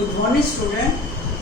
Good morning, student.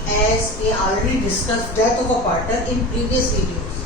As we already discussed death of a partner in previous videos,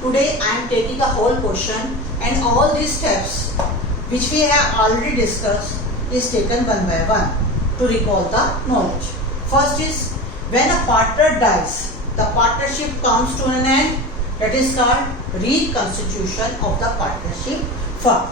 today I am taking a whole question and all these steps which we have already discussed is taken one by one to recall the knowledge. First is when a partner dies, the partnership comes to an end. That is called reconstitution of the partnership firm.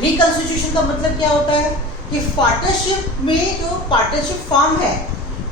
Reconstitution का मतलब क्या होता है कि partnership में जो partnership firm है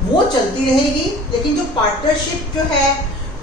वो चलती रहेगी, लेकिन जो पार्टनरशिप जो है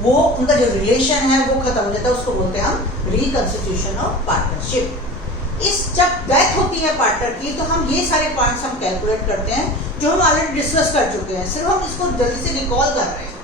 वो उनका जो रिलेशन है वो खत्म हो जाता है, उसको बोलते हैं हम रिकंस्टिट्यूशन ऑफ पार्टनरशिप। इस जब डेथ होती है पार्टनर की तो हम ये सारे पॉइंट्स हम कैलकुलेट करते हैं जो हम ऑलरेडी डिस्कस कर चुके हैं, सिर्फ हम इसको जल्दी से रिकॉल कर रहे हैं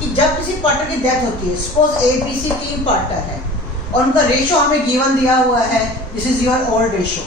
कि जब किसी पार्टनर की डेथ होती है, सपोज ABC तीन पार्टनर है और उनका रेशो हमें गिवन दिया हुआ है, this is your old ratio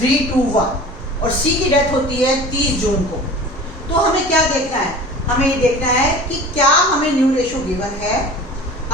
3:1, और C की डेथ होती है 30 जून को। तो हमें क्या देखना है, हमें ये देखना है कि क्या हमें न्यू रेशो गिवन है।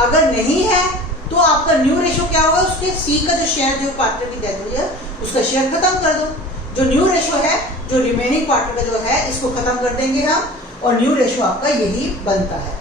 अगर नहीं है तो आपका न्यू रेशो क्या होगा, उसके C का जो शेयर जो पार्टनर की डेथ हुई है उसका शेयर खत्म कर दो। जो न्यू रेशो है जो रिमेनिंग पार्टनर का जो है इसको खत्म कर देंगे हम, और न्यू रेशो आपका यही बनता है।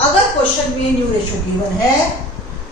अगर क्वेश्चन में न्यू रेशो गिवन है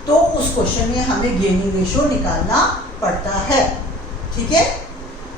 तो उस क्वेश्चन में हमें गेनिंग रेशो निकालना पड़ता है, ठीक है।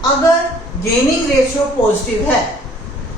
अगर गेनिंग रेशो पॉजिटिव है,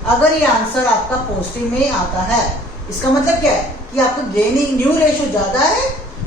अगर ये आंसर आपका पॉजिटिव में आता है, इसका मतलब क्या है कि आपका गेनिंग न्यू रेशो ज्यादा है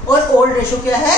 और ओल्ड रेशो क्या है,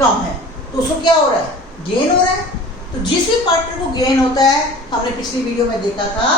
कम है, तो उसको क्या हो रहा है, गेन हो रहा है। तो जिस भी पार्टनर को गेन होता है, हमने पिछली वीडियो में देखा था,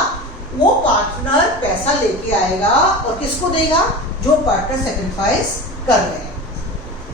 वो पार्टनर पैसा लेके आएगा और किसको देगा, जो पार्टनर सेक्रीफाइस कर रहे हैं।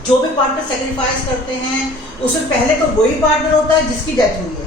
जो भी पार्टनर सेक्रीफाइस करते हैं उसमें पहले तो वही पार्टनर होता है जिसकी डेथ हुई है,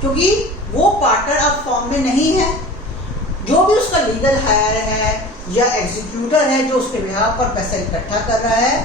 क्योंकि वो पार्टनर अब फॉर्म में नहीं है। जो भी उसका लीगल हायर है या एग्जीक्यूटर है जो उसके बिहाफ पर पैसा इकट्ठा कर रहा है,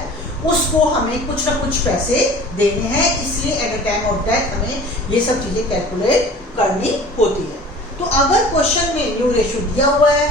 उसको हमें कुछ ना कुछ पैसे देने हैं, इसलिए at the time of death हमें ये सब चीजें कैलकुलेट करनी होती है। तो अगर क्वेश्चन में न्यू रेशियो दिया हुआ है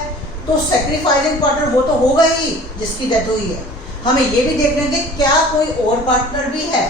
तो सेक्रीफाइसिंग पार्टनर वो तो होगा ही जिसकी डेथ हुई है। हमें ये भी देखना है कि क्या कोई और पार्टनर भी है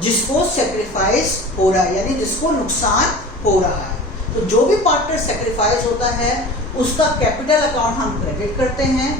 जिसको सेक्रीफाइस हो रहा है, यानी जिसको नुकसान हो रहा है। तो जो भी पार्टनर सेक्रीफाइस होता है उसका कैपिटल अकाउंट हम क्रेडिट करते हैं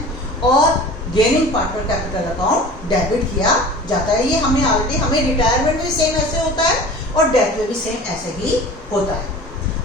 और gaining partner capital account debit किया जाता है। ये हमने ऑलरेडी, हमें रिटायरमेंट में भी सेम ऐसे होता है और डेथ में भी सेम ऐसे ही होता है।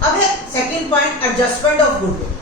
अब है second point, adjustment of goodwill.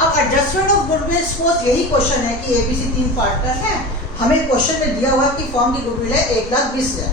अब एडजस्टमेंट ऑफ गुडविल, सपोज यही क्वेश्चन है कि ABC तीन पार्टनर हैं, हमें क्वेश्चन में दिया हुआ है कि फर्म की गुडविल है 1,20,000।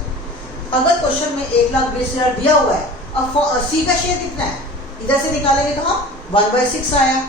अगर क्वेश्चन में 1,20,000 दिया हुआ है, अब C का शेयर कितना है, इधर से निकालेंगे तो हम 1/6 आया।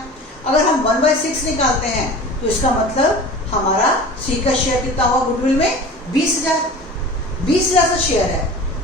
अगर हम 1/6 निकालते हैं तो इसका मतलब हमारा C का शेयर कितना होगा गुडविल में, 20,000 का शेयर है।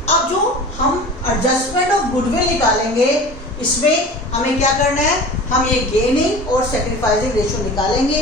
अब जो हम एडजस्टमेंट ऑफ गुडविल निकालेंगे, इसमें हमें क्या करना है, हम ये गेनिंग और सेक्रीफाइसिंग रेशियो निकालेंगे।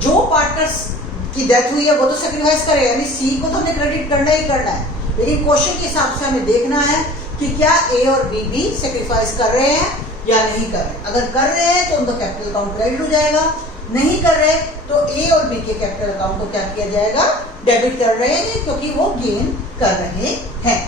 जो पार्टनर्स की डेथ हुई है वो तो सेक्रीफाइस करेगा, यानी C को तो हमने क्रेडिट करना ही करना है, लेकिन क्वेश्चन के हिसाब से हमें देखना है कि क्या A और B भी सेक्रीफाइस कर रहे हैं या नहीं कर रहे। अगर कर रहे हैं तो उनका कैपिटल अकाउंट क्रेडिट हो जाएगा, नहीं कर रहे तो A और B के कैपिटल अकाउंट को क्या किया जाएगा, डेबिट कर रहे हैं, क्योंकि वो गेन कर रहे हैं।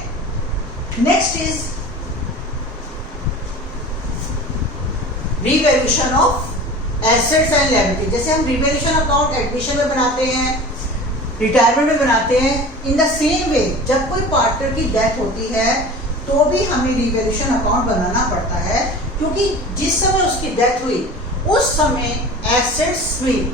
Next is revaluation of assets and liability. जैसे हम रिवैल्यूएशन अकाउंट एडमिशन में बनाते हैं, रिटायरमेंट में बनाते हैं, इन द सेम वे जब कोई पार्टनर की डेथ होती है तो भी हमें रिवैल्यूएशन अकाउंट बनाना पड़ता है, क्योंकि जिस समय उसकी डेथ हुई उस समय एसेट्स में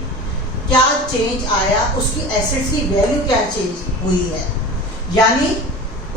क्या चेंज आया, उसकी एसेट्स की वैल्यू क्या चेंज हुई है, यानी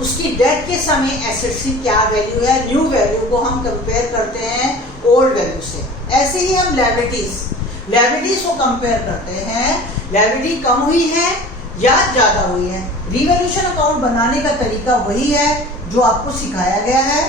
उसकी डेथ के समय एसेट्स की क्या वैल्यू है, न्यू वैल्यू को हम कंपेयर करते हैं ओल्ड वैल्यू से। ऐसे ही हम लायबिलिटीज को कंपेयर करते हैं, लायबिलिटी कम हुई है या ज्यादा हुई है। रिवैल्यूएशन अकाउंट बनाने का तरीका वही है जो आपको सिखाया गया है,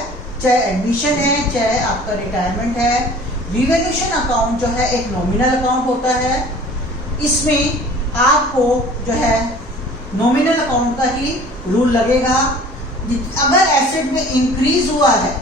चाहे एडमिशन है चाहे आपका रिटायरमेंट है। रिवैल्यूएशन अकाउंट जो है एक नॉमिनल अकाउंट होता है, इसमें आपको जो है नॉमिनल अकाउंट का ही रूल लगेगा। अगर एसेट में इंक्रीज हुआ है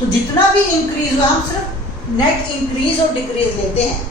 तो जितना भी इंक्रीज हुआ, हम सिर्फ नेट इंक्रीज और डिक्रीज लेते हैं,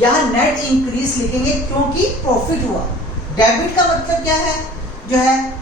यहाँ नेट इंक्रीज लिखेंगे क्योंकि प्रॉफिट हुआ। डेबिट का मतलब क्या है, जो है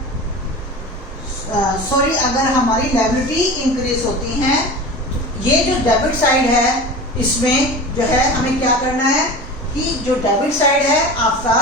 अगर हमारी लायबिलिटी इंक्रीज होती हैं, ये जो डेबिट साइड है इसमें जो है हमें क्या करना है कि जो डेबिट साइड है आपका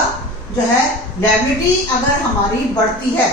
जो है लायबिलिटी अगर हमारी बढ़ती है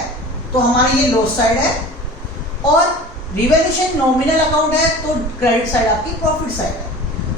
तो हमारी ये लॉस साइड है, और रिवैल्यूएशन नॉमिनल अकाउंट है तो क्रेडिट साइड आपकी प्रॉफिट साइड है।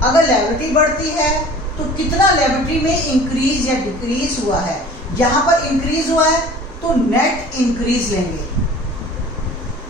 अगर लायबिलिटी बढ़ती है तो कितना लायबिलिटी में इंक्रीज या डिक्रीज हुआ है, यहां पर इंक्रीज हुआ है तो नेट इंक्रीज लेंगे।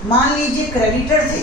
मान लीजिए क्रेडिटर थे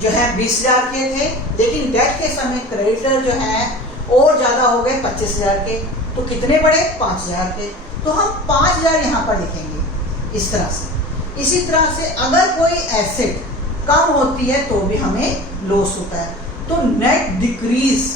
जो है 20,000 के थे, लेकिन डेट के समय क्रेडिटर जो है और ज्यादा हो गए 25,000 के, तो कितने बढ़े 5,000 के, तो हम 5,000 यहां पर लिखेंगे इस तरह से। इसी तरह से अगर कोई एसेट कम होती है तो भी हमें लॉस होता है, तो नेट डिक्रीज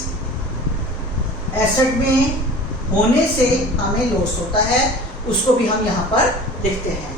एसेट में होने से हमें लॉस होता है, उसको भी हम यहां पर लिखते हैं।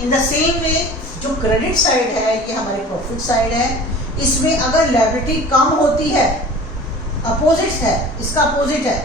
इन द सेम वे जो क्रेडिट साइड है ये हमारी प्रॉफिट साइड है, इसमें अगर लायबिलिटी कम होती है, अपोजिट है, इसका अपोजिट है,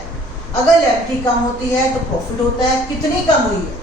अगर लायबिलिटी कम होती है तो प्रॉफिट होता है। कितनी कम हुई है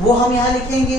वो हम यहां लिखेंगे,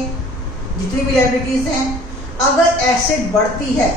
जितनी भी लायबिलिटीज हैं। अगर एसेट बढ़ती है,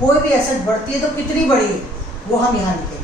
कोई भी एसेट बढ़ती है तो कितनी बढ़ी है वो हम यहां लिखेंगे।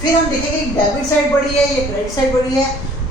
फिर हम देखेंगे कि डेबिट साइड बढ़ी है या क्रेडिट साइड बढ़ी है,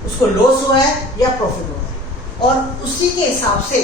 उसको लॉस हुआ है या प्रॉफिट हुआ है, और उसी के हिसाब से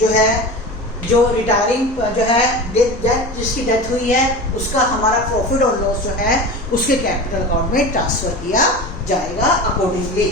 जो है जो रिटायरिंग जो है डेथ जिसकी डेथ हुई है उसका हमारा प्रॉफिट और लॉस जो है उसके कैपिटल अकाउंट में ट्रांसफर किया जाएगा अकॉर्डिंगली।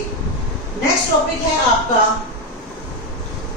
नेक्स्ट टॉपिक है आपका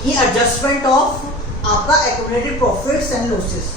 कि एडजस्टमेंट ऑफ आपका एक्यूमुलेटेड प्रॉफिट्स एंड लॉसेस।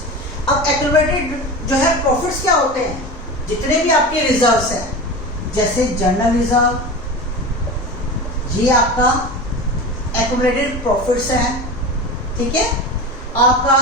अब एक्यूमुलेटेड जो है प्रॉफिट्स क्या होते हैं, जितने भी आपके रिजर्व्स हैं, जैसे जनरल रिजर्व, ये आपका एक्यूमुलेटेड प्रॉफिट्स हैं, ठीक है। आपका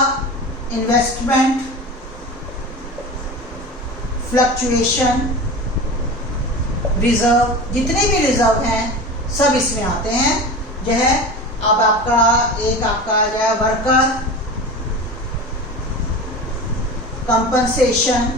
इन्वेस्टमेंट, फ्लक्चुएशन रिजर्व, जितने भी रिजर्व हैं सब इसमें आते हैं जो है। अब आपका एक आपका आ जाए वर्कर कंपनसेशन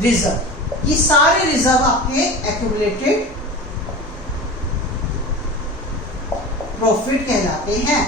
रिजर्व, ये सारे रिजर्व आपके एक्यूमुलेटेड प्रॉफिट कहलाते हैं।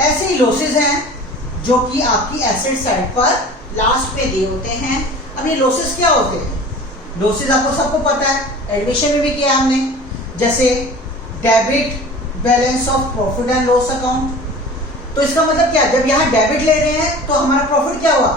ऐसे ही लॉसेस हैं जो कि आपकी एसेट साइड पर लास्ट में दिए होते हैं। अब ये लॉसेस क्या होते हैं, लॉसेस आपको सबको पता है, एडमिशन में भी किया हमने, जैसे debit balance of profit and loss account. तो इसका मतलब क्या, जब यहाँ डेबिट ले रहे हैं तो हमारा प्रॉफिट क्या हुआ,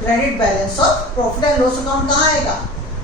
credit balance of profit and loss account कहाँ आएगा,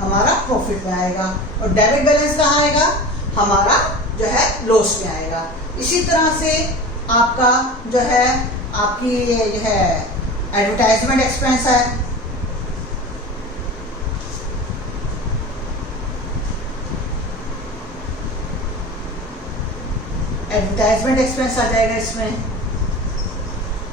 हमारा प्रॉफिट में आएगा, और डेबिट बैलेंस कहाँ आएगा, हमारा जो है लॉस में आएगा। इसी तरह से आपका जो है आपकी जो है एडवर्टाइजमेंट एक्सपेंस है, एडवर्टाइजमेंट एक्सपेंस आ जाएगा इसमें।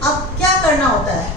अब क्या करना होता है,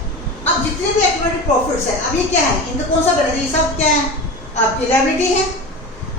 अब जितने भी एक्यूमुलेटेड प्रॉफिट्स है, अब ये क्या है, इनका कौन सा बैलेंस, ये सब क्या है आपकी लायबिलिटी है।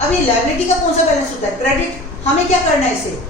अब ये लायबिलिटी का कौन सा बैलेंस होता है, क्रेडिट। हमें क्या करना है, इसे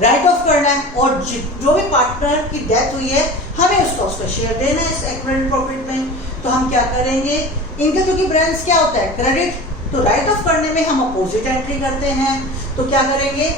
राइट ऑफ करना है, और जो भी पार्टनर की डेथ हुई है हमें उसका शेयर देना है इस एक्यूमुलेटेड प्रॉफिट में। तो हम क्या करेंगे, इनका क्योंकि ब्रांच क्या होता है क्रेडिट, तो राइट ऑफ करने में हम अपोजिट एंट्री करते हैं। तो क्या करेंगे,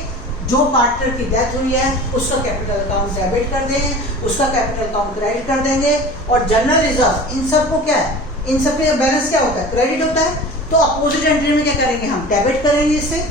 जो पार्टनर की डेथ हुई है उसका कैपिटल अकाउंट डेबिट कर देंगे, उसका कैपिटल अकाउंट क्रेडिट कर देंगे, और जनरल रिजर्व इन सबको क्या है, इन सब का बैलेंस क्या होता है, क्रेडिट होता है। तो अपोजिट एंट्री में क्या करेंगे, हम डेबिट करेंगे। इससे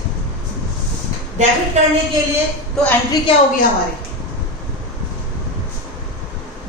डेबिट करने के लिए तो एंट्री क्या होगी हमारी,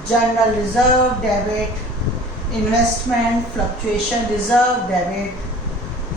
general reserve debit, investment fluctuation reserve debit,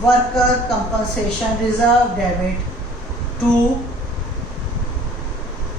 worker compensation reserve debit to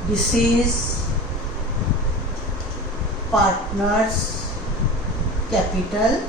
deceased partners capital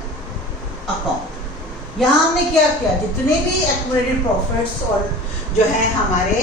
account. यहां हमने क्या किया, जितने भी एक्यूमुलेटेड प्रॉफिट्स और जो है हमारे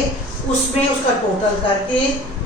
उसमें उसका टोटल करके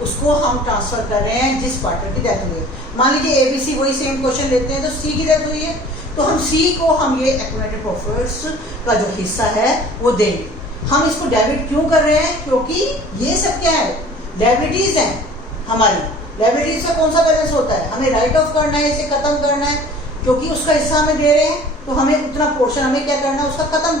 उसको हम ट्रांसफर कर रहे हैं जिस पार्टनर की डेथ हुई है। मान लीजिए एबीसी वही सेम क्वेश्चन लेते हैं, तो सी की डेथ हुई है तो हम सी को हम ये एक्यूमुलेटेड प्रॉफिट्स का जो हिस्सा है वो देंगे। हम इसको डेबिट क्यों कर रहे हैं, क्योंकि ये सब क्या है, लायबिलिटीज हैं हमारी। लायबिलिटीज का कौन सा बैलेंस होता है, हमें राइट ऑफ करना है, इसे खत्म करना है, क्योंकि उसका हिस्सा हमें दे रहे हैं तो हमें उतना पोर्शन हमें क्या करना है, उसका खत्म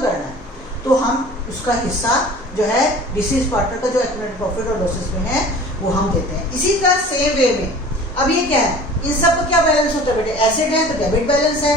करना है। तो हम उसका हिस्सा जो है डिसीज पार्टनर का जो एक्यूमुलेटेड प्रॉफिट और लॉसेस में है वो हम देते हैं। इसी तरह सेम वे में अब ये क्या है, इन सब का क्या बैलेंस होता है बेटे, एसेट है तो डेबिट बैलेंस है,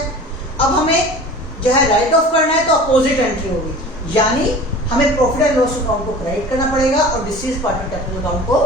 अब हमें जो है राइट ऑफ करना है तो अपोजिट एंट्री होगी, यानी हमें प्रॉफिट एंड लॉस अकाउंट को क्रेडिट करना पड़ेगा और डिसीज पार्टनर कैपिटल अकाउंट को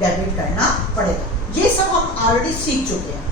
डेबिट करना पड़ेगा। ये सब हम ऑलरेडी सीख चुके हैं।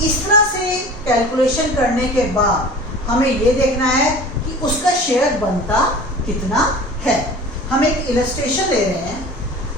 इस तरह से कैलकुलेशन करने के बाद हमें ये देखना है कि उसका शेयर बनता कितना है। हम एक इलस्ट्रेशन ले रहे हैं,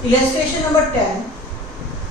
illustration number 10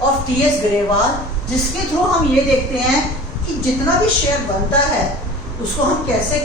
of T.S.. Grewal, जिसके थ्रू हम ये देखते हैं कि जितना भी शेयर बनता है उसको हम कैसे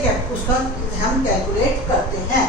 हम कैलकुलेट करते हैं।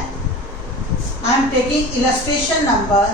I am taking illustration number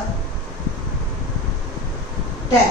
10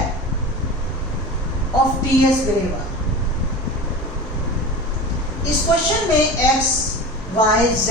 of T.S.. Grewal. इस क्वेश्चन में x, y, z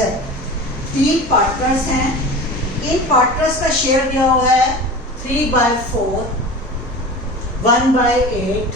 3 पार्टनर्स हैं। इन पार्टनर्स का शेयर दिया हुआ है 3/4, 1/8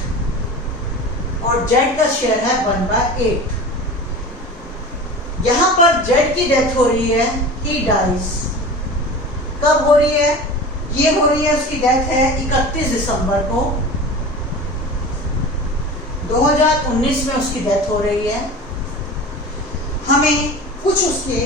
और z का शेयर है 1/8। यहां पर z की डेथ हो रही है, ही डाइज। कब हो रही है? ये हो रही है, उसकी डेथ है 31 दिसंबर को 2019 में उसकी डेथ हो रही है। हमें कुछ उसके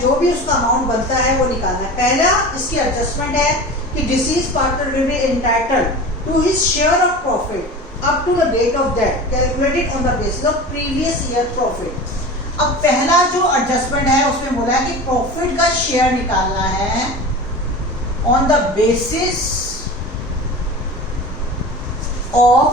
जो भी उसका अमाउंट बनता है वो निकालना है। पहला इसकी एडजस्टमेंट है कि deceased partner will be entitled to his share of profit up to the date of death calculated on the basis of previous year profit. अब पहला जो एडजस्टमेंट है उसमें बोला है कि प्रॉफिट का शेयर निकालना है on the basis of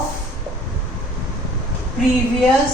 previous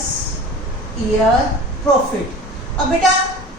year profit. अब बेटा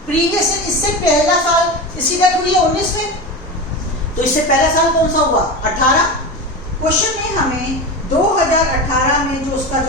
प्रीवियस इससे पहला साल इसकी डेथ हुई है 19 में, तो इससे पहला साल कौन सा हुआ? 18। क्वेश्चन में हमें 2018 में जो उसका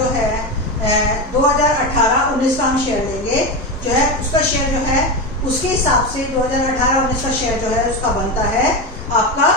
2018-19 का हम शेयर लेंगे, जो है उसका शेयर जो है उसके हिसाब से 2018-19 का शेयर जो है उसका बनता है आपका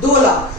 2 लाख,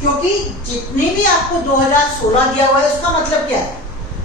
क्योंकि जितने भी आपको 2016 दिया हुआ है उसका मतलब क्या है?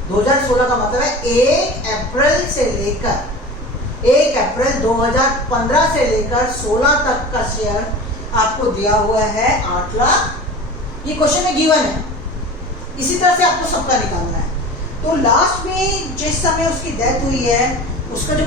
2016 का मतलब है 1 अप्रैल से लेकर 1 अप्रैल 2015 से लेकर 16 तक का शेयर आपको दिया हुआ है 8 लाख। ये क्वेश्चन में गिवन है, इसी तरह से आपको सबका निकालना है। तो लास्ट में जिस समय उसकी डेथ हुई है उसका जो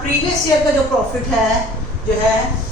प्रीवियस ईयर का जो प्रॉफिट है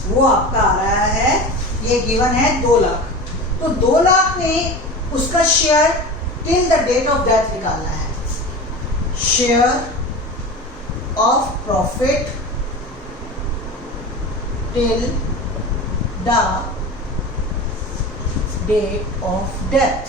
वो आपका आ रहा है, ये गिवन है 2 लाख। तो 2 लाख में उसका share till the date of death निकालना है। Share of profit till the date of death,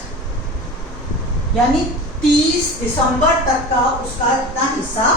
यानी 30 दिसंबर तक का उसका इतना हिस्सा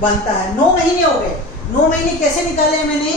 बनता है। 9 महीने हो गए। 9 महीने कैसे निकाले हैं मैंने?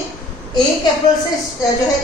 1 अप्रैल से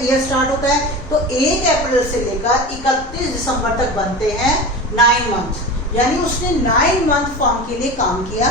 ईयर स्टार्ट होता है, तो 1 अप्रैल से लेकर 31 दिसंबर तक बनते हैं 9 मंथ, यानी उसने 9 मंथ फर्म के लिए काम किया।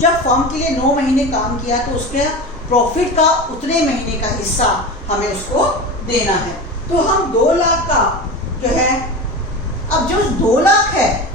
जब फर्म के लिए 9 महीने काम किया तो उसके प्रॉफिट का उतने महीने का हिस्सा हमें उसको देना है। तो हम 2 लाख का अब जो 2 लाख है,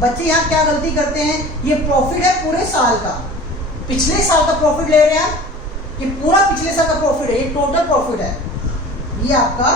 बच्चे यहाँ क्या गलती करते हैं, ये प्रॉफिट है पूरे साल का, पिछले साल का प्रॉफिट ले रहे हैं, ये पूरा पिछले साल का प्रॉफिट है, ये टोटल प्रॉफिट है, ये आपका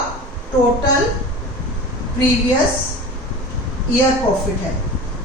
टोटल प्रीवियस ईयर प्रॉफिट है।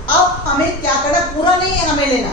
अब हमें क्या करना, पूरा नहीं है हमें लेना,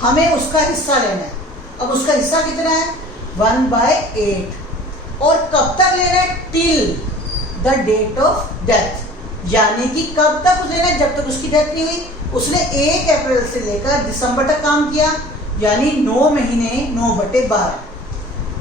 हमें उसका हिस्सा लेना है। अब उसका हिस्सा कितना है? 1/8। और कब तक लेना है? Till the date of death, यानी कि कब तक उसे लेना है? जब तक उसकी डेथ नहीं हुई। उसने 1 अप्रैल से लेकर दिसंबर तक काम किया, यानी 9 महीने 9/12।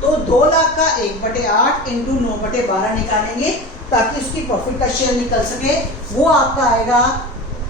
तो 2 लाख का 1/8 इंटू 9/12 निकालेंगे ताकि उसकी प्रॉफिट का शेयर निकल सके। वो आपका आएगा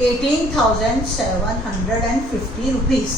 18,750 रुपीज।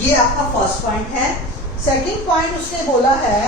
ये आपका फर्स्ट पॉइंट है। सेकंड पॉइंट उसने बोला है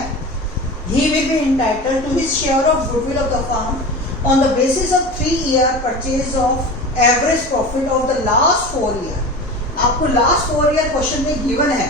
he will be entitled to his share of goodwill of the firm on the basis of 3-year purchase of average profit of the last 4 year। आपको लास्ट 4 ईयर क्वेश्चन में given है,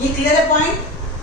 ये clear है point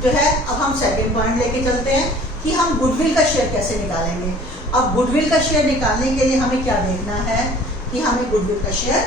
जो है। अब हम second point लेके चलते हैं कि हम गुडविल का शेयर कैसे निकालेंगे। अब गुडविल का शेयर निकालने के लिए हमें क्या देखना है कि हमें गुडविल का शेयर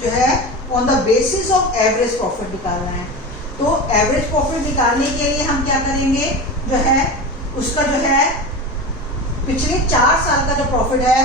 जो है on the basis of average profit निकालना है। तो एवरेज प्रॉफिट निकालने के लिए हम क्या करेंगे, जो है उसका जो है पिछले 4 साल का जो प्रॉफिट है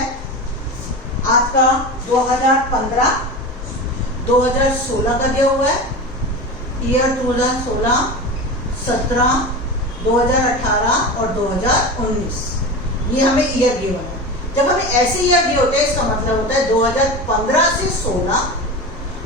आपका 2015 2016 का दिया हुआ है, ईयर 2016, 17, 2018 और 2019, ये हमें ईयर गिवन है। जब हमें ऐसे ईयर दिए होते हैं इसका मतलब होता है 2015 से 16,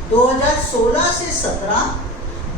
2016 से 17,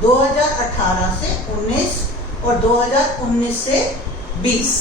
2018 से 19 और 2019 से 20।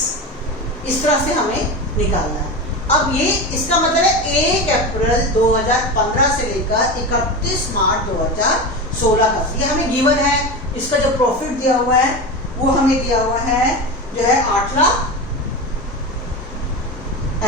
इस तरह से हमें निकालना है। अब ये इसका मतलब है 1 अप्रैल 2015 से लेकर 31 मार्च 2016 का, ये हमें गिवन है। इसका जो प्रॉफिट दिया हुआ है वो हमें दिया हुआ है जो है 8 लाख।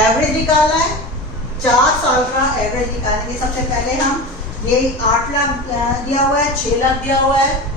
एवरेज निकालना है, 4 साल का एवरेज निकालेंगे। सबसे पहले हम ये 8 लाख दिया हुआ है, 6 लाख दिया हुआ है,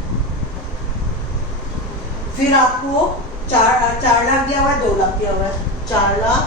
फिर आपको 4 लाख दिया हुआ है, 2 लाख दिया हुआ है, 4 लाख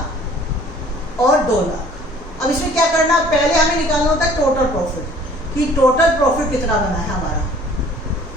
और 2 लाख। अब इसमें क्या करना, पहले हमें निकालना होता है टोटल प्रॉफिट, कि टोटल प्रॉफिट कितना बना है हमारा।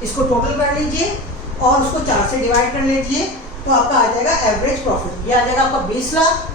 इसको टोटल कर लीजिए और उसको 4 से डिवाइड कर लीजिए, तो आपका आ जाएगा एवरेज प्रॉफिट। ये आ जाएगा आपका 20 लाख।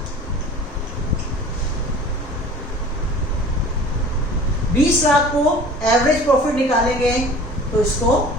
20 लाख को एवरेज प्रॉफिट निकालेंगे तो इसको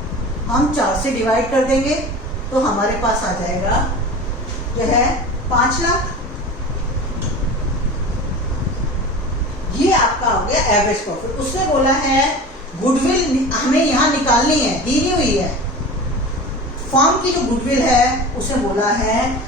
हम 4 से डिवाइड कर देंगे, तो हमारे पास आ जाएगा जो है 5 लाख। ये आपका हो गया एवरेज प्रॉफिट। उसने बोला है गुडविल हमें यहां निकालनी है, दी नहीं हुई है। फर्म की जो गुडविल है उसने बोला है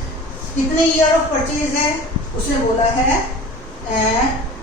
कितने ईयर ऑफ परचेज है, उसने बोला है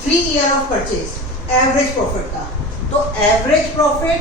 3 year of purchase average profit का। तो average profit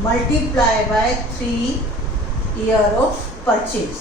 multiply by 3 year of purchase.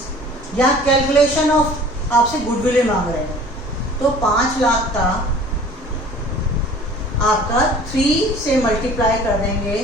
यहां कैलकुलेशन ऑफ आपसे गुडविल मांग रहे हैं, तो 5 लाख का आपका 3 से मल्टीप्लाई कर देंगे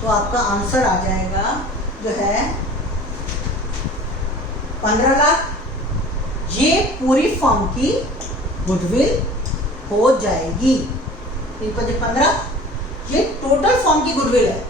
तो आपका आंसर आ जाएगा जो है 15 लाख। ये पूरी फर्म की गुडविल हो जाएगी। 15, ये टोटल फर्म की गुडविल है।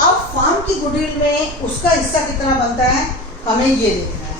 अब फर्म की गुडविल में उसका हिस्सा कितना बनता है हमें ये देखना है।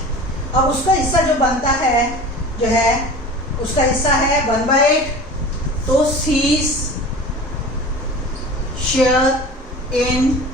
अब उसका हिस्सा जो बनता है जो है उसका हिस्सा है 1/8, तो सीज शेयर इन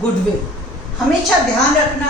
गुडविल। हमेशा ध्यान रखना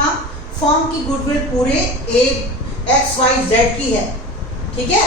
फर्म की गुडविल पूरे XYZ की है, ठीक है।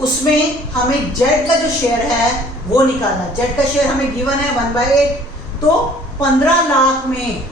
उसमें हमें जेड का जो शेयर है वो निकालना। जेड का शेयर हमें गिवन है 1/8, तो 15 लाख में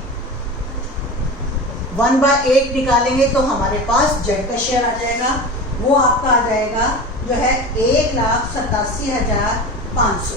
1/8 निकालेंगे तो हमारे पास जेड का शेयर आ जाएगा। वो आपका आ जाएगा जो है 1,87,500,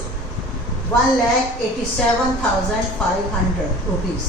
1,87,500 रुपीज।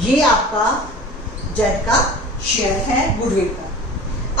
ये आपका जेड का शेयर है गुडविल का।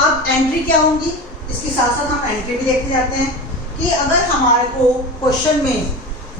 अब एंट्री क्या होंगी, इसके साथ साथ हम एंट्री भी देखते जाते हैं कि अगर हमारे को क्वेश्चन में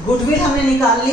गुडविल हमने निकाल ली,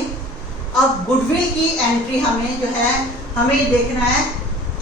अब गुडविल की एंट्री हमें जो है हमें देखना है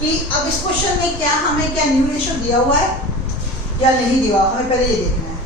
कि अब इस क्वेश्चन में क्या हमें क्या न्यू रेशियो दिया हुआ है या नहीं दिया हुआ, हमें पहले ये देखना है।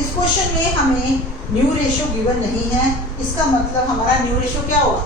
इस क्वेश्चन में हमें न्यू रेशियो गिवन नहीं है, इसका मतलब हमारा न्यू रेशियो क्या होगा,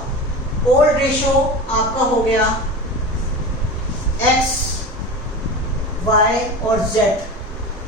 ओल्ड रेशियो आपका हो गया X, Y और Z।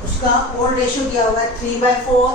उसका ओल्ड रेशियो दिया हुआ है 3/4,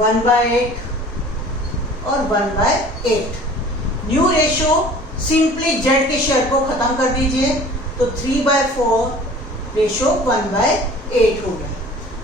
1/8 और 1/8। न्यू रेशियो सिंपली जेड के शेयर को खत्म कर दीजिए, तो 3/4 रेशियो 1/8 हो गया,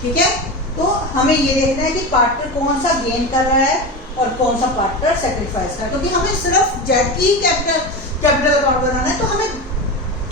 ठीक है। तो हमें ये देखना है कि पार्टनर कौन सा गेन कर रहा है और कौन सा पार्टनर सेक्रीफाइस कर रहा है, क्योंकि हमें सिर्फ जेड की कैपिटल अकाउंट बनाना है, तो हमें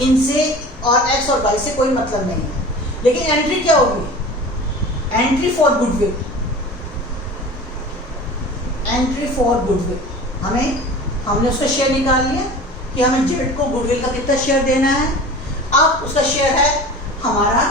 इनसे और एक्स और वाई से कोई मतलब नहीं है। लेकिन एंट्री क्या होगी, entry for goodwill, entry for goodwill हमने उसका शेयर निकाल लिया कि हमें जेड को गुडविल का कितना शेयर देना है। अब उसका शेयर है हमारा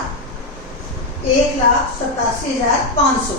1,87,500,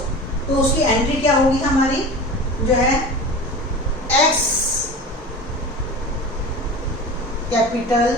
तो उसकी एंट्री क्या होगी हमारी जो है एक्स कैपिटल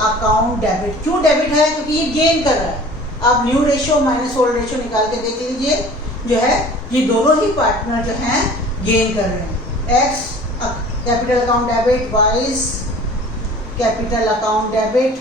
अकाउंट डेबिट। क्यों डेबिट है, क्योंकि ये गेन कर रहा है। आप new ratio minus old ratio निकाल के देख लीजिए, जो है ये दोनों ही पार्टनर जो हैं गेन कर रहे हैं। X capital account debit, Y's capital account debit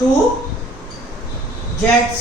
to जेड्स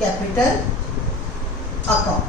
कैपिटल अकाउंट।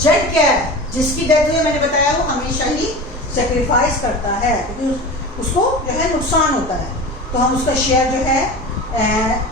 जेड क्या है, जिसकी डेथ हुई है मैंने बताया वो हमेशा ही सेक्रीफाइस करता है क्योंकि उसको जो है नुकसान होता है। तो हम उसका शेयर जो है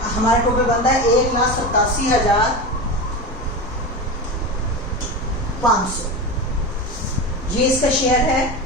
हमारा टोटल बनता है 1,87,500। ये इसका शेयर है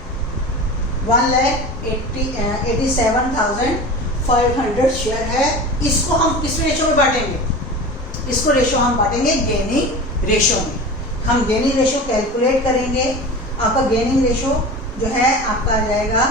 1,87,500 शेयर है। इसको हम किस रेशो में बांटेंगे? इसको रेशो हम बांटेंगे गेनिंग रेशो में। हम गेनिंग रेशो कैलकुलेट करेंगे। आपका गेनिंग रेशो जो है आपका आ जाएगा,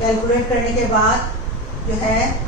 कैलकुलेट करने के बाद जो है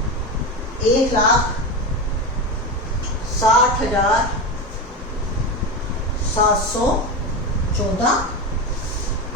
1,60,714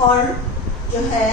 और जो है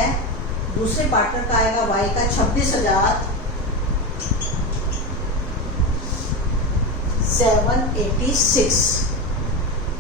दूसरे पार्टनर का आएगा वाई का 26,786।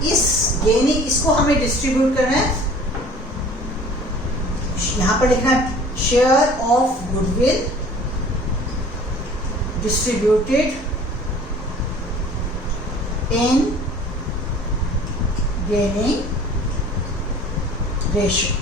इस गेनिंग इसको हमें डिस्ट्रीब्यूट करना है। यहां पर लिखना है share of goodwill distributed in gaining ratio.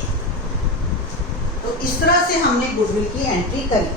तो इस तरह से हमने गुडविल की एंट्री करी।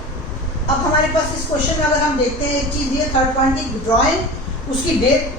अब हमारे पास इस क्वेश्चन में अगर हम देखते हैं एक चीज ये थर्ड पॉइंट की ड्राइंग उसकी डेट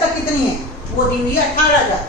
तक कितनी है, वो दी हुई है 18,000।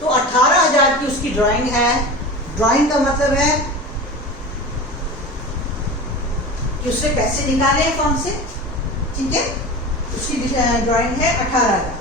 तो 18,000 की उसकी ड्राइंग है। ड्राइंग का मतलब है कि उससे पैसे निकाले हैं फर्म से, ठीक है। उसकी ड्राइंग है 18,000।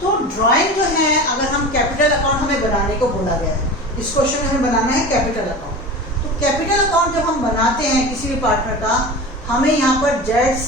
तो ड्राइंग जो है अगर हम कैपिटल अकाउंट हमें बनाने को बोला गया है, इस क्वेश्चन में हमें बनाना है कैपिटल अकाउंट। तो कैपिटल अकाउंट जब हम बनाते हैं किसी भी पार्टनर का, हमें यहाँ पर जेड्स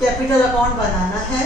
कैपिटल अकाउंट बनाना है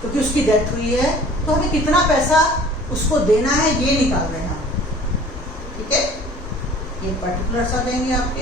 क्योंकि उसकी डेथ हुई है। तो हमें कितना पैसा उसको देना है ये निकाल रहे हैं, ठीक है। ये पर्टिकुलर्स आ जाएंगे आपके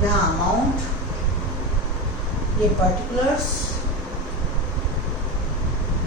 यहाँ, अमाउंट, ये पर्टिकुलर्स,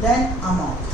देन अमाउंट।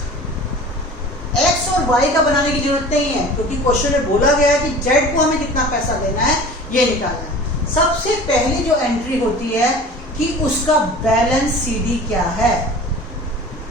एक्स और वाई का बनाने की जरूरत नहीं है क्योंकि क्वेश्चन में बोला गया है कि जेड को हमें कितना पैसा देना है ये निकालना है। सबसे पहली जो एंट्री होती है कि उसका बैलेंस सीडी क्या है।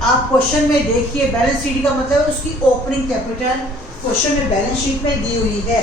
आप क्वेश्चन में देखिए, बैलेंस सीडी का मतलब है उसकी ओपनिंग कैपिटल क्वेश्चन में बैलेंस शीट में दी हुई है।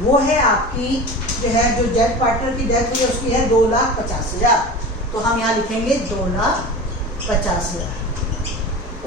वो है आपकी जो है जो जेड पार्टनर की डेथ हुई है उसकी है 2,50,000। तो हम यहाँ लिखेंगे 2,50,000।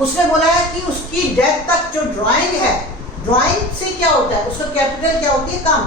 उसने बोला है कि उसकी डेथ तक जो ड्राइंग है, ड्राइंग से क्या होता है, उसका कैपिटल क्या होती है, कम।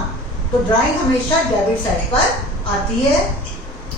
तो ड्राइंग हमेशा डेबिट साइड पर आती है।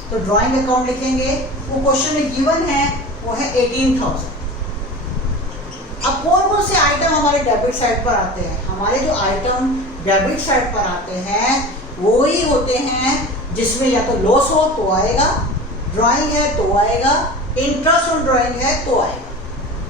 तो ड्राइंग अकाउंट लिखेंगे। वो क्वेश्चन में गिवन है वो है 18,000। अब कौन कौन से आइटम हमारे डेबिट साइड पर आते हैं? हमारे जो आइटम डेबिट साइड पर आते हैं वो ही होते हैं जिसमें या तो लॉस हो तो आएगा, ड्राइंग है तो आएगा, इंटरेस्ट ऑन ड्राइंग है तो आएगा,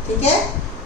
ठीक है।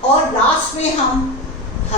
और लास्ट में हम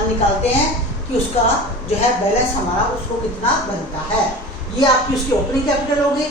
निकालते हैं कि उसका जो है बैलेंस हमारा उसको कितना बनता है। ये आपकी उसकी ओपनिंग कैपिटल हो गई।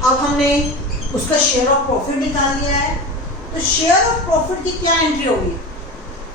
अब हमने उसका शेयर ऑफ प्रॉफिट निकाल लिया है। तो शेयर ऑफ प्रॉफिट की क्या एंट्री होगी?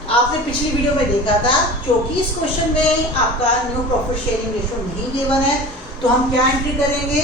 आपने पिछली वीडियो में देखा था, क्योंकि इस क्वेश्चन में आपका न्यू प्रॉफिट शेयरिंग रेशियो नहीं गिवन है, तो हम क्या एंट्री करेंगे?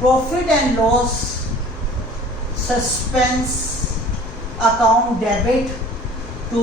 Profit and loss suspense account debit to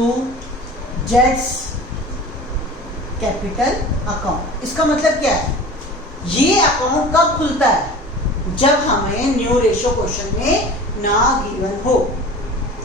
जेड्स कैपिटल अकाउंट। इसका मतलब क्या है? ये अकाउंट कब खुलता है? जब हमें न्यू रेशियो क्वेश्चन में ना गिवन हो।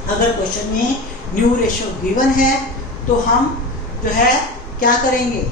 अगर क्वेश्चन में न्यू रेशियो गिवन है तो हम जो है क्या करेंगे?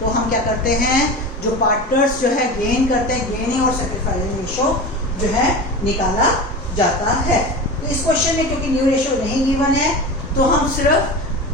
तो हम क्या करते हैं, जो पार्टनर्स जो है गेन करते हैं, गेनिंग और सैक्रिफाइसिंग रेशियो जो है निकाला जाता है। तो इस क्वेश्चन में क्योंकि न्यू रेशियो नहीं गिवन है तो हम सिर्फ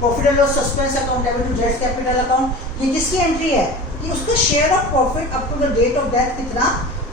profit and loss suspense account debit to जेड्स कैपिटल अकाउंट, ये किसकी एंट्री है कि उसका share of profit up to the date of death कितना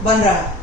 बन रहा है।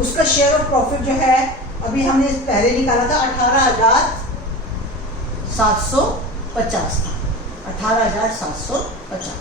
उसका शेयर ऑफ प्रॉफिट जो है अभी हमने पहले निकाला था 18,750 था, 18,750।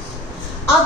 अब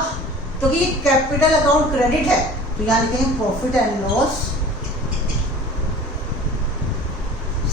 तो ये कैपिटल अकाउंट क्रेडिट है तो यहाँ लिखेंगे profit and loss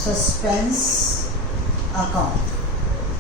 suspense account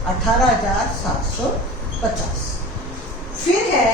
18,750। फिर है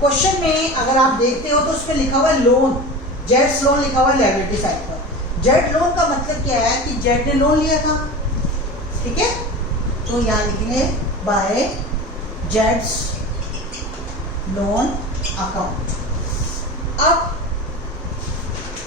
क्वेश्चन में अगर आप देखते हो तो उसमें लिखा हुआ है लोन, जेड्स लोन लिखा हुआ है लायबिलिटी साइड पर। जेड लोन का मतलब क्या है कि जेड ने लोन लिया था, ठीक है। तो यहाँ लिखेंगे बाय जेड्स लोन अकाउंट। अब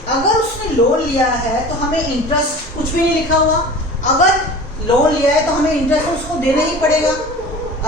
अगर उसने लोन लिया है तो हमें इंटरेस्ट कुछ भी नहीं लिखा हुआ, अगर लोन लिया है तो हमें इंटरेस्ट उसको देना ही पड़ेगा।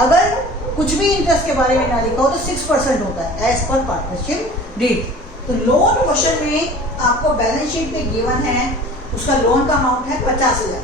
अगर कुछ भी इंटरेस्ट के बारे में ना लिखा हो तो 6% होता है एज पर पार्टनरशिप डीड। तो लोन क्वेश्चन में आपको बैलेंस शीट पे गिवन है, उसका लोन का अमाउंट है 50,000,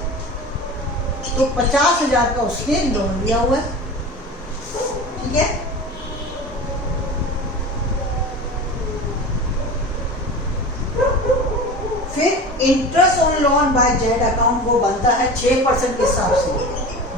तो 50,000 का उसने लोन लिया हुआ है, ठीक है। फिर interest on loan by Z account वो बनता है 6% के हिसाब से,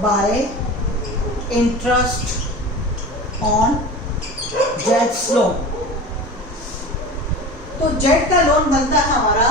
bye interest on Jades loan. तो जेड का लोन बनता है हमारा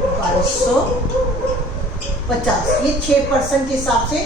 2250, ये 6% के हिसाब से,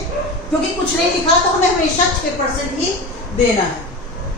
क्योंकि कुछ नहीं लिखा तो हमें हमेशा 6% ही देना है,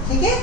ठीक है।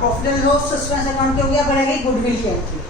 Profit and loss suspense account हो गया, बढ़ेगी गुडविल की एंट्री।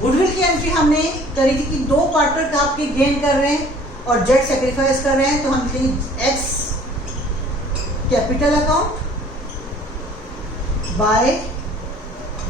गुडविल की एंट्री हमने करी थी कि दो पार्टनर का आपके गेन कर रहे हैं और जेड सेक्रीफाइस कर रहे हैं, तो हम लिखेंगे x capital account by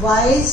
wise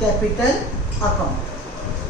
capital account,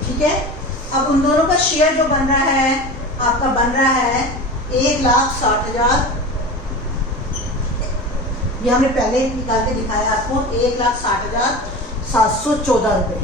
ठीक है। अब उन दोनों का शेयर जो बन रहा है आपका बन रहा है 1,60,000, ये हमने पहले निकाल के दिखाया आपको, 1,60,714 रुपए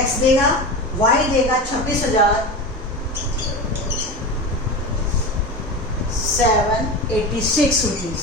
एक्स देगा, वाई देगा 26,786 रुपीज,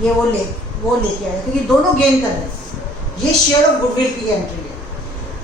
ये वो लेके आए, क्योंकि दोनों गेन कर रहे हैं। ये शेयर ऑफ गुडविल की एंट्री है।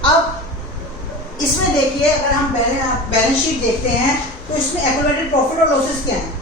अब इसमें देखिए, अगर हम बैलेंस शीट देखते हैं तो इसमें एक्युमुलेटेड प्रॉफिट और लॉसेस क्या हैं।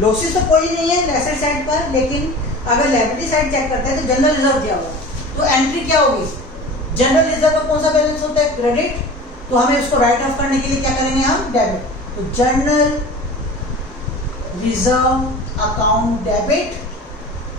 लॉसेस तो कोई नहीं है एसेट साइड पर, लेकिन अगर लायबिलिटी साइड चेक करते हैं तो जनरल रिजर्व दिया हुआ है, तो एंट्री क्या होगी, जनरल रिजर्व का कौन सा बैलेंस होता है, क्रेडिट, तो हमें उसको राइट ऑफ करने के लिए क्या करेंगे हम, डेबिट। तो general reserve account debit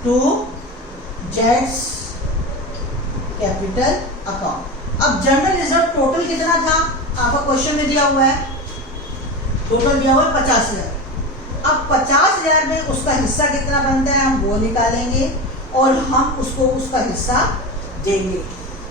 to जेड्स कैपिटल अकाउंट। अब जनरल रिजर्व टोटल कितना था आपका क्वेश्चन में दिया हुआ है, टोटल दिया हुआ है 50,000। अब 50,000 में उसका हिस्सा कितना बनता है हम वो निकालेंगे और हम उसको उसका हिस्सा देंगे,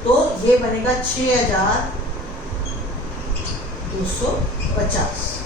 तो ये बनेगा 6,250।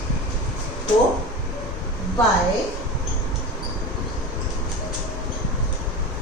तो बाय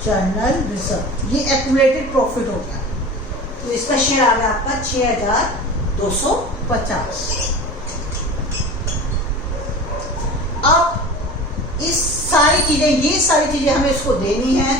जनरल रिजर्व, ये एक्युमुलेटेड प्रॉफिट हो गया, तो इसका शेयर आ गया आपका 6,250। अब इस सारी चीजें हमें इसको देनी है,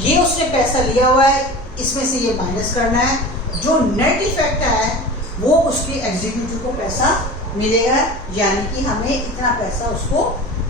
ये उसने पैसा लिया हुआ है, इसमें से ये माइनस करना है, जो नेट इफेक्ट है वो उसके एग्जीक्यूटिव को पैसा मिलेगा, यानी कि हमें इतना पैसा उसको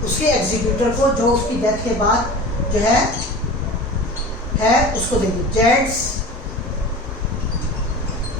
उसके एग्जीक्यूटर को जो उसकी डेथ के बाद जो है उसको देंगे। जेड्स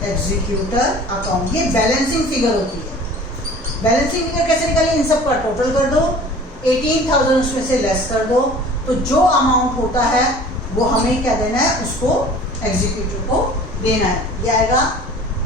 एग्जीक्यूटर अकाउंट, ये बैलेंसिंग फिगर होती है। बैलेंसिंग फिगर कैसे निकालें, इन सब का टोटल कर दो, 18,000 उसमें से लेस कर दो, तो जो अमाउंट होता है वो हमें क्या देना है, उसको एग्जीक्यूटिव को देना है। ये आएगा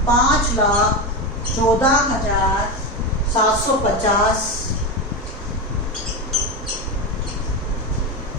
5,14,750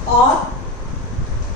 और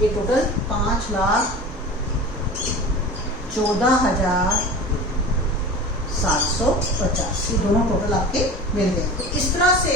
ये टोटल 5,14,750, ये दोनों टोटल आपके मिल गए। तो इस तरह से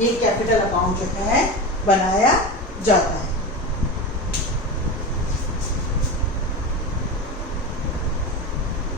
ये कैपिटल अकाउंट जो है बनाया जाता है।